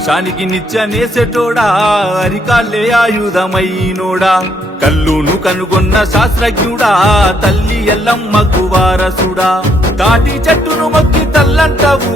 ఆకాశానికి నిత్యనేసెటోడా అరికాళ్ళే ఆయుధమైనోడా కల్లును కనుగొన్న శాస్త్రజ్ఞుడా తల్లి ఎల్లమ్మకు వారసుడా తాటి చెట్టును మొక్కి తల్లంటవు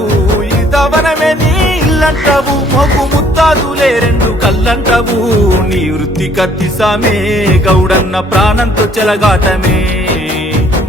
ఈతవనమే నీ ఇల్లంటవు మొగ్గు ముత్తాదులే రెండు కల్లంటవు నీ వృత్తి కత్తిసామే గౌడన్న ప్రాణంతో చెలగాటమే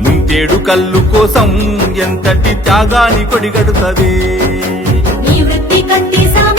ముంతేడు కల్లు కోసం ఎంతటి త్యాగాని కొడిగడుతవే నీ వృత్తి కత్తిసామే